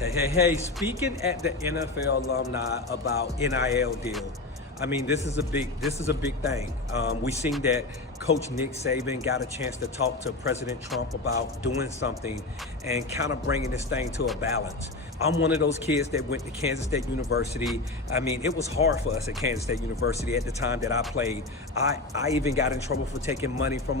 Hey, speaking at the NFL Alumni about NIL deal, I mean, this is a big thing. We seen that Coach Nick Saban got a chance to talk to President Trump about doing something and kind of bringing this thing to a balance. I'm one of those kids that went to Kansas State University. I mean, it was hard for us at Kansas State University at the time that I played. I even got in trouble for taking money from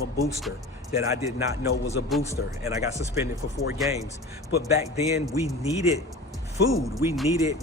a booster that I did not know was a booster, and I got suspended for 4 games. But back then, we needed food. We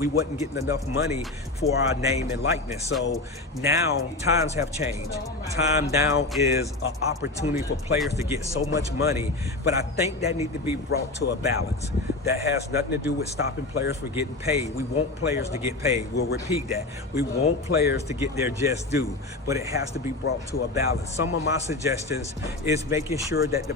wasn't getting enough money for our name and likeness. So now times have changed. Time now is an opportunity for players to get so much money, but I think that needs to be brought to a balance. That has nothing to do with stopping players from getting paid. We want players to get paid. We'll repeat that. We want players to get their just due, but it has to be brought to a balance. Some of my suggestions is making sure that the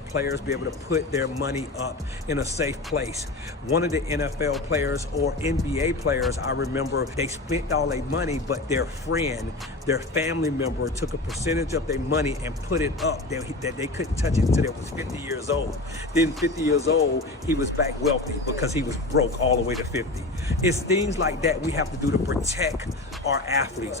players be able to put their money up in a safe place. One of the NFL players or NBA players, I remember they spent all their money, but their friend, their family member took a percentage of their money and put it up that they couldn't touch it until they was 50 years old. Then 50 years old, he was back wealthy because he was broke all the way to 50. It's things like that we have to do to protect our athletes.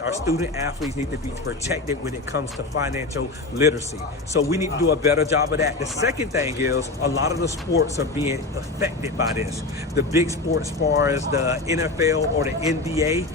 Our student athletes need to be protected when it comes to financial literacy. So we need to do a better job of that. The second thing is a lot of the sports are being affected by this. The big sports as far as the NFL or the NBA,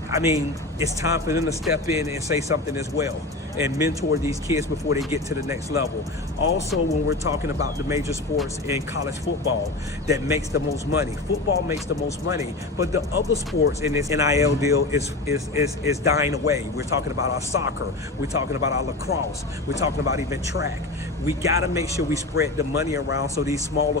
I mean, it's time for them to step in and say something as well and mentor these kids before they get to the next level. Also, when we're talking about the major sports in college football that makes the most money, football makes the most money, but the other sports in this NIL deal is dying away. We're talking about our soccer, we're talking about our lacrosse, we're talking about even track. We gotta make sure we spread the money around so these smaller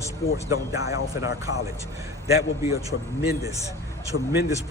sports don't die off in our college. That will be a tremendous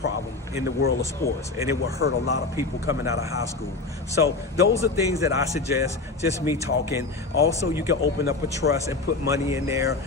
problem in the world of sports, and it will hurt a lot of people coming out of high school. So those are things that I suggest, just me talking. Also, you can open up a trust and put money in there,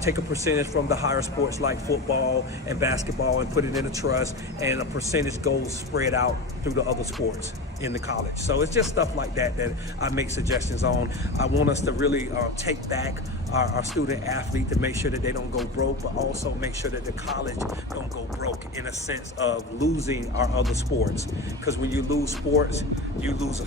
take a percentage from the higher sports like football and basketball and put it in a trust, and a percentage goes spread out through the other sports in the college. So it's just stuff like that that I make suggestions on. I want us to really take back our student athlete to make sure that they don't go broke, but also make sure that the college don't go broke in a sense of losing our other sports. Because when you lose sports, you lose a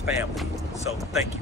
family. So thank you.